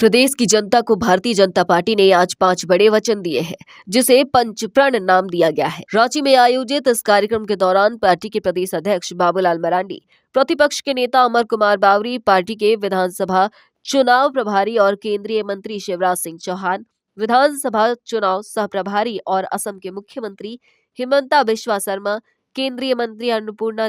प्रदेश की जनता को भारतीय जनता पार्टी ने आज 5 बड़े वचन दिए हैं, जिसे पंचप्रण नाम दिया गया है। रांची में आयोजित इस कार्यक्रम के दौरान पार्टी के प्रदेश अध्यक्ष बाबूलाल मरांडी, प्रतिपक्ष के नेता अमर कुमार बावरी, पार्टी के विधानसभा चुनाव प्रभारी और केंद्रीय मंत्री शिवराज सिंह चौहान, विधानसभा चुनाव सह प्रभारी और असम के मुख्यमंत्री हिमंता बिस्वा शर्मा, केंद्रीय मंत्री अन्नपूर्णा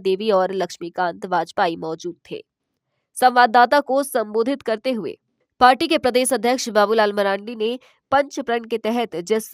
देवी और लक्ष्मीकांत वाजपेयी मौजूद थे। संवाददाता को संबोधित करते हुए पार्टी के प्रदेश अध्यक्ष बाबूलाल मरांडी ने पंचप्रण के तहत जिस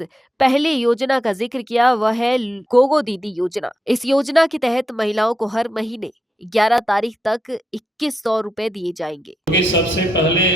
पहली योजना का जिक्र किया वह है गोगो दीदी योजना। इस योजना के तहत महिलाओं को हर महीने 11 तारीख तक 2100 रुपए दिए जाएंगे। क्योंकि सबसे पहले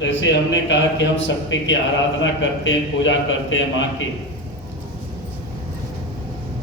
जैसे हमने कहा कि हम शक्ति की आराधना करते हैं, पूजा करते हैं माँ की,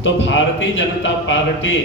तो भारतीय जनता पार्टी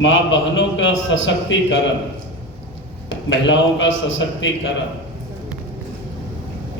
माँ बहनों का सशक्तिकरण, महिलाओं का सशक्तिकरण,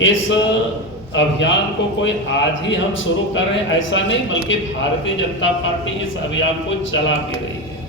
इस अभियान को कोई आज ही हम शुरू कर रहे हैं ऐसा नहीं, बल्कि भारतीय जनता पार्टी इस अभियान को चला भी रही है।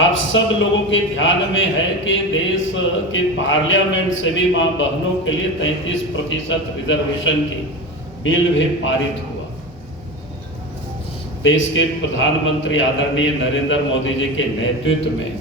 आप सब लोगों के ध्यान में है कि देश के पार्लियामेंट से भी मां बहनों के लिए 33% रिजर्वेशन की बिल भी पारित हुआ। देश के प्रधानमंत्री आदरणीय नरेंद्र मोदी जी के नेतृत्व में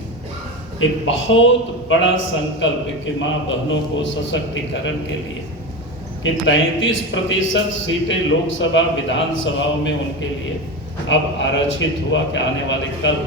एक बहुत बड़ा संकल्प कि मां बहनों को सशक्तिकरण के लिए कि 33% सीटें लोकसभा विधानसभाओं में उनके लिए अब आरक्षित हुआ कि आने वाले कल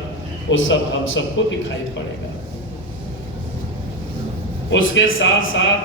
वो सब हम सबको दिखाई पड़ेगा। उसके साथ साथ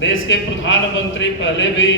देश के प्रधानमंत्री पहले भी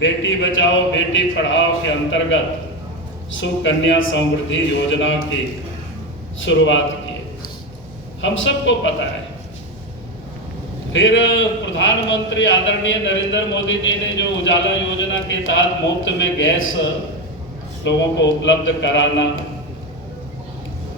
बेटी बचाओ बेटी पढ़ाओ के अंतर्गत सुकन्या समृद्धि योजना की शुरुआत की, हम सबको पता है। फिर प्रधानमंत्री आदरणीय नरेंद्र मोदी जी ने जो उजाला योजना के तहत मुफ्त में गैस लोगों को उपलब्ध कराना,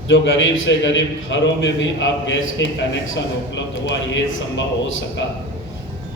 जो गरीब से गरीब घरों में भी आप गैस के कनेक्शन उपलब्ध हुआ, ये संभव हो सका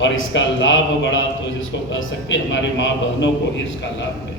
और इसका लाभ बढ़ा, तो जिसको कह सकते हमारी माँ बहनों को ही इसका लाभ मिला।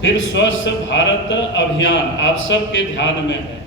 फिर स्वच्छ भारत अभियान आप सबके ध्यान में है,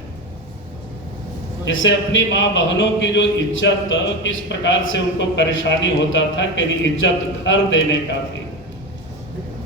जिससे अपनी माँ बहनों की जो इज्जत, किस प्रकार से उनको परेशानी होता था कि इज्जत घर देने का भी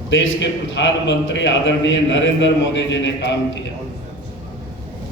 देश के प्रधानमंत्री आदरणीय नरेंद्र मोदी जी ने काम किया।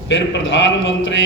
फिर प्रधानमंत्री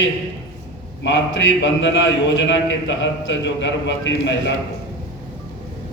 मातृ वंदना योजना के तहत जो गर्भवती महिला को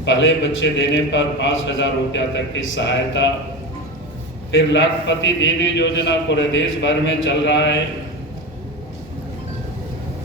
पहले बच्चे देने पर 5,000 रुपया तक की सहायता, फिर लाखपति दीदी योजना पूरे देश भर में चल रहा है।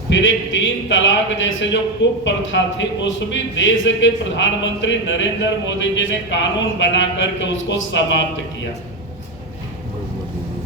फिर एक 3 तलाक जैसे जो कुप्रथा थी, उस भी देश के प्रधानमंत्री नरेंद्र मोदी जी ने कानून बना करके उसको समाप्त किया।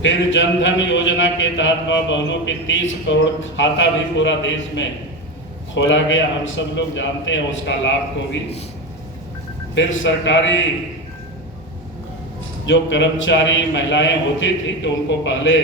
फिर जनधन योजना के तहत मां बहनों के 30 करोड़ खाता भी पूरा देश में खोला गया, हम सब लोग जानते हैं उसका लाभ को भी। फिर सरकारी जो कर्मचारी महिलाएं होती थी कि उनको पहले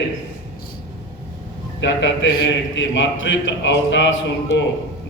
क्या कहते हैं कि मातृत्व अवकाश उनको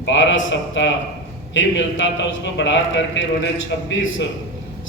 12 सप्ताह ही मिलता था, उसको बढ़ा करके उन्होंने 26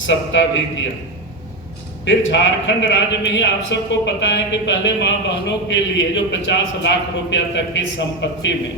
सप्ताह भी किया। फिर झारखंड राज्य में ही आप सबको पता है कि पहले मां बहनों के लिए जो 50 लाख रुपया तक की संपत्ति में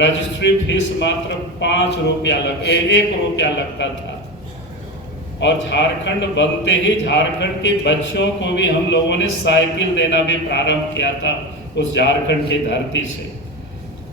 रजिस्ट्री फीस मात्र 1 रुपया लगता था, और झारखंड बनते ही झारखंड के बच्चों को भी हम लोगों ने साइकिल देना भी प्रारंभ किया था उस झारखंड की धरती से।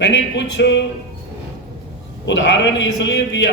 मैंने कुछ उदाहरण इसलिए दिया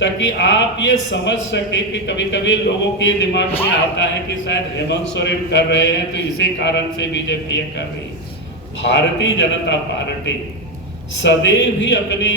ताकि आप ये समझ सके कि कभी कभी लोगों के दिमाग में आता है कि शायद हेमंत सोरेन कर रहे हैं तो इसी कारण से बीजेपी ये कर रही है। भारतीय जनता पार्टी सदैव ही अपनी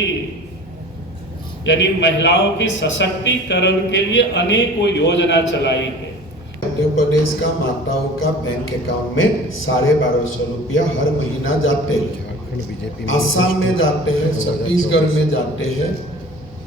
यानी महिलाओं की सशक्तिकरण के लिए अनेकों योजना चलाई है। मध्य प्रदेश का माताओं का बैंक अकाउंट में 1250 रुपया हर महीना जाते हैं, असम में जाते हैं, छत्तीसगढ़ में जाते हैं,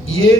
ये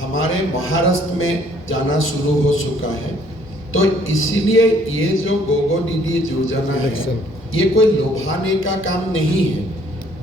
हमारे महाराष्ट्र में जाना शुरू हो चुका है। तो इसीलिए ये जो गोगो दीदी योजना है, ये कोई लोभाने का काम नहीं है।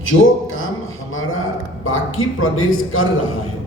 जो काम हमारा बाकी प्रदेश कर रहा है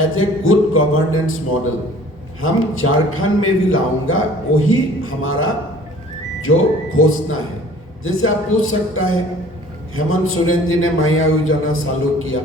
as a good governance model, हम झारखंड में भी लाऊंगा, वही हमारा जो घोषणा है। जैसे आप पूछ सकता है हेमंत सोरेन जी ने माया योजना चालू किया।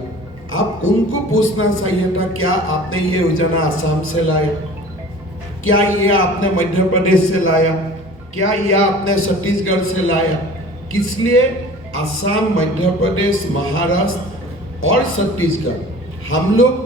आप उनको पूछना चाहिए था, क्या आपने ये योजना असम से लाया? क्या ये आपने मध्य प्रदेश से लाया? क्या ये आपने छत्तीसगढ़ से लाया? किस लिए असम, मध्य प्रदेश, महाराष्ट्र और छत्तीसगढ़ हम लोग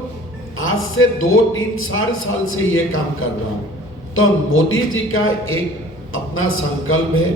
आज से 2-3-4 साल से ये काम कर रहा हूँ। तो मोदी जी का एक अपना संकल्प है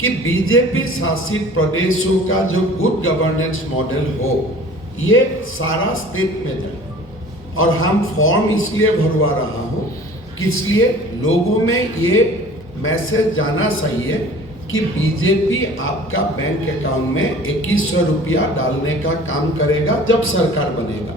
कि बीजेपी शासित प्रदेशों का जो गुड गवर्नेंस मॉडल हो, ये सारा स्टेट में जाए। और हम फॉर्म इसलिए भरवा रहा हूँ कि इसलिए लोगों में ये मैसेज जाना चाहिए कि बीजेपी आपका बैंक अकाउंट में 2100 रुपया डालने का काम करेगा जब सरकार बनेगा।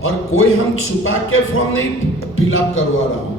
और कोई हम छुपा के फॉर्म नहीं फिलअप करवा रहा हूँ,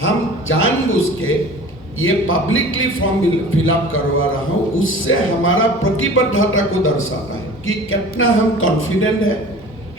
हम जानबूझ के ये पब्लिकली फॉर्म फिलअप करवा रहा हूँ। उससे हमारा प्रतिबद्धता को दर्शाता है कि कितना हम कॉन्फिडेंट है।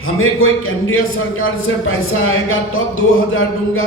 हमें कोई केंद्रीय सरकार से पैसा आएगा तब 2000 दूंगा,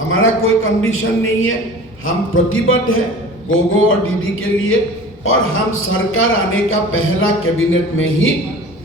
हमारा कोई कंडीशन नहीं है। हम प्रतिबद्ध है गोगो और दीदी के लिए, और हम सरकार आने का पहला कैबिनेट में ही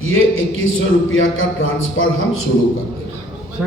ये 2100 रुपया का ट्रांसफर हम शुरू कर देंगे।